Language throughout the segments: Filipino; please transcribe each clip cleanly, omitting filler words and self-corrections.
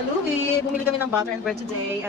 Louie, bumili kami ng butter and bread today.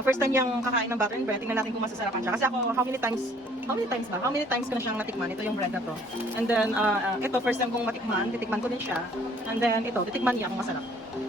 First time niyang kakain ng butter and bread. Tingnan natin kung masasarapan siya. Kasi ako, how many times ko na siyang natikman. Ito yung bread na to. And then, ito, first time kong matikman. Titikman ko din siya. And then, ito, titikman niya kung masarap.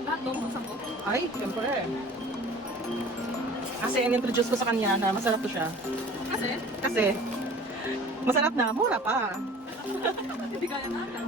Lahat to, buksan ko. Ay, siyempre. Kasi in-introduce ko sa kanya na masarap to siya. Kasi, masarap na, mura pa. Hindi kaya natin.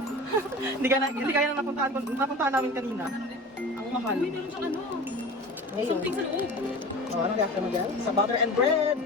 Hindi kaya na napuntahan namin kanina. Ang mahal. Uy, meron siyang ano. Ngayon. Something sa loob. Oh, anong reaction mo dyan? Sa butter and bread.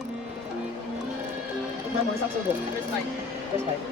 Tignan mo, isang subo. First bite. First bite.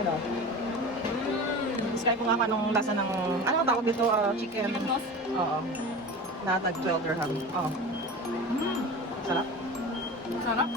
Ano? Describe ko nga anong lasa ng, ano ang tawag dito? Chicken. Chicken sauce. Oo. Na tag 12 dirham. Oo. Sarap. Sarap.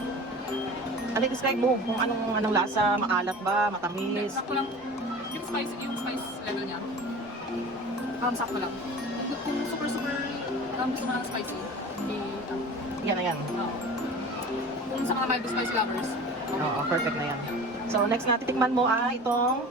Ano describe mo kung anong lasa? Maalat ba? Matamis? Sakto lang. Yung spice level niya. Sakto lang. Kung super gusto mo ng spicy, hindi, Yan na yan. kung sa mga mild spicy lovers, okay. Oo, perfect na yan. So, next na titikman mo itong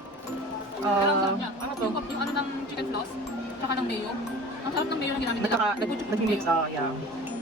Pero ang sarap niya. ano to? Yung ano ng chicken floss, tsaka ng mayo. Ang sarap ng mayo na ginamit nila. Nag-mix. Yeah.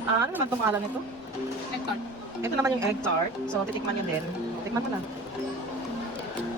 Ano naman itong alam nito? Egg tart. Ito naman yung egg tart. So, titikman yun din. Tikman mo na.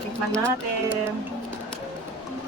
Tikman natin.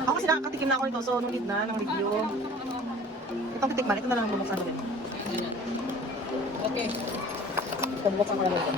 Ako kasi nakakatikim na ako nito. So, nung need na ng review. Itong titikman. Ito na lang bumuksan natin. Okay. Ito, bumuksan ko na ito.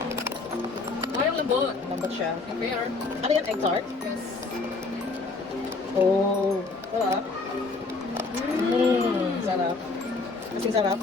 Ay, ang lambot. Lambot siya. Fair. Ano yan? Egg tart? Yes. Oh. Sarap. Sarap. Kasing sarap.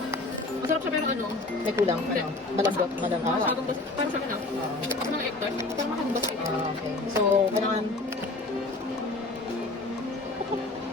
Masarap siya pero ano, May kulang. Ano? Malambot. masyadong bas. Parang sabi na. Ako ng egg tart. Parang makakabas eh. Okay. So, kailangan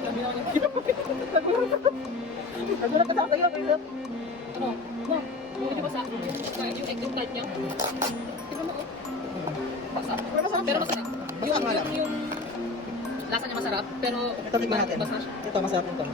Sabi na niya. nagulat na sa kayo. Ano? No. Hindi ba sa kahit yung egg tart niya? Tignan mo oh. Basa. Pero masarap Pero siya. masarap. Basa nga lang. Yung lasa niya masarap, pero Ito tignan natin. basa siya. Ito, masarap ito.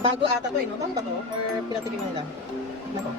Bago ata to eh, no? Tama ba to? Or pinatikim na nila? Tignan ko.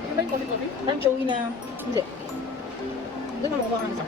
Ano ba yung coffee? Parang chewy na... Hindi. Doon naman kumakan isa.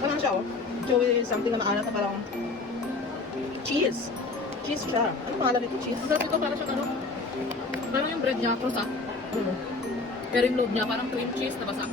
Parang siya oh. Chewy something na maalat na parang... Cheese. Cheese siya. Ano pangalan nito? Cheese? Masarap ito, parang siya ano. Parang yung bread niya, croissant. Pero yung loob niya, parang cream cheese na basa.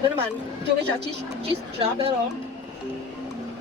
Ito naman, chewy siya. Cheese siya, pero...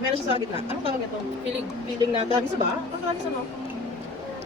Meron siya sa gitna. Anong tawag ito? Feeling. Feeling na gamis ba? Ang gamis ano?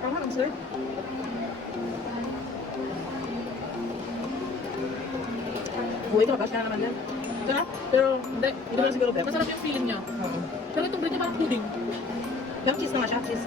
Ang sir. Buhay ito, mabas ka na naman yan. Ito na, pero Hindi. hindi mo na siguro bet. Masarap yung feeling niya. Oo. Pero itong bread niya parang pudding. Pero cheese naman siya, cheese.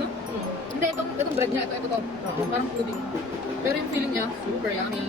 No? Hindi, itong bread niya, ito to. Oo. Parang pudding. Pero yung feeling niya, super yummy.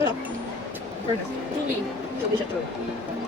Sarap. Fairness. Chewy. Chewy siya, chewy.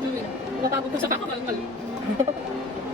Chewy. Natabog ko sa kakamalmal.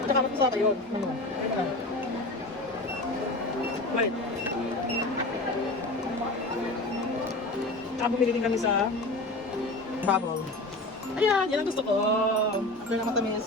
At saka matusa kayo. Ano? Ito na. Wait. Tsaka bumili din kami sa bubble. Ayan, yan ang gusto ko. After na matamis.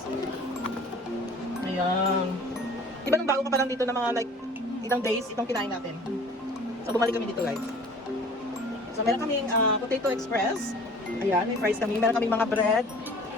Ayan. Diba nung bago ka pa lang dito na mga like, ilang days, itong kinain natin. So bumalik kami dito guys. So meron kaming potato express. Ayan, may fries kami. Meron kaming mga bread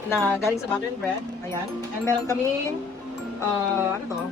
na galing sa butter and bread. Ayan. And meron kaming ano to?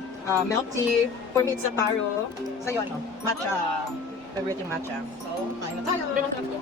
Milk tea. For me, it's a taro. Sa'yo, ano? Matcha. Favorite yung matcha. So, kain na tayo. Hindi masarap to.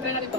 Try natin ito.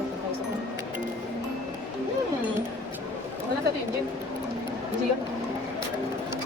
Wala sa tingin. Easy yun.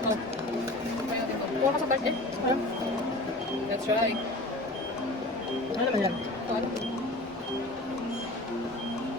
Oh. Try natin ito. Kuha ka sa birthday. Ano? Let's try. Ano naman yan? Ito ano?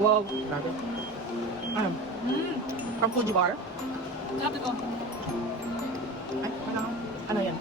Wow. Grabe. Ano? From Fuji Bar. Sarap ito. Ay, ano yan?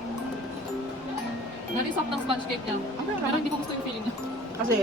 Very soft ng sponge cake niya. Pero hindi ko gusto yung feeling niya. Kasi,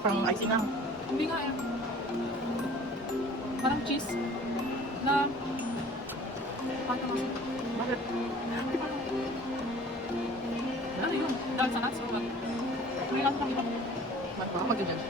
pang icing lang. Hindi nga eh. Parang cheese na paano kasi? Bakit? Ano yun? Dahil sa nuts o what? Hindi lang kami ito. Baka mag-judge.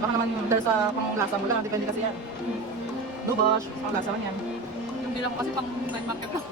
Baka naman dahil sa panglasa mo lang, depende kasi yan. No bosh, panglasa man yan. Yung bilang ko kasi pang night market lang.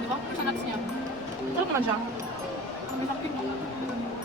Di ba? Sa nuts niya. Sarap naman siya. May something.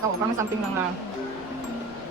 Oo, parang something lang na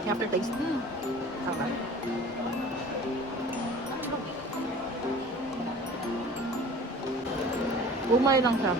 Yung aftertaste. Tama. Umay lang siya.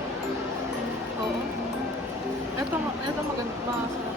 Oo. Ito maganda. Masarap.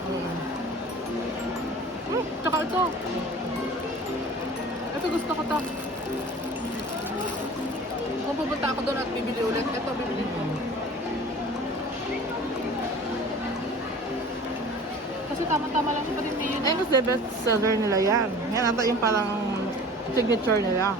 Tsaka ito. Ito gusto ko to. Kung pupunta ako doon at bibili ulit, ito bibili ko. Kasi tama-tama lang siya pa rin yun. Eh, kasi best seller nila yan. Yan ata yung parang signature nila.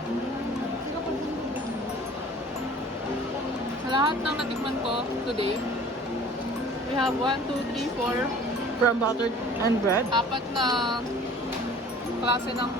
Sa lahat ng natikman ko today, we have 1, 2, 3, 4, From buttered and bread. 4 na klase ng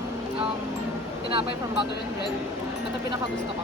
tinapay from butter and bread. Ito pinakagusto ko.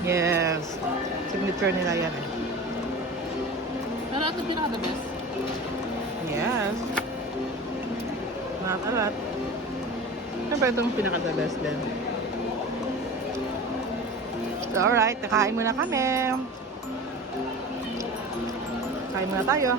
Yes. Signature nila yan eh. Pero ito pinaka-the best. Yes. Nakakalat. Siyempre itong pinaka-the best din. So, alright. Nakain muna kami. Kain muna tayo.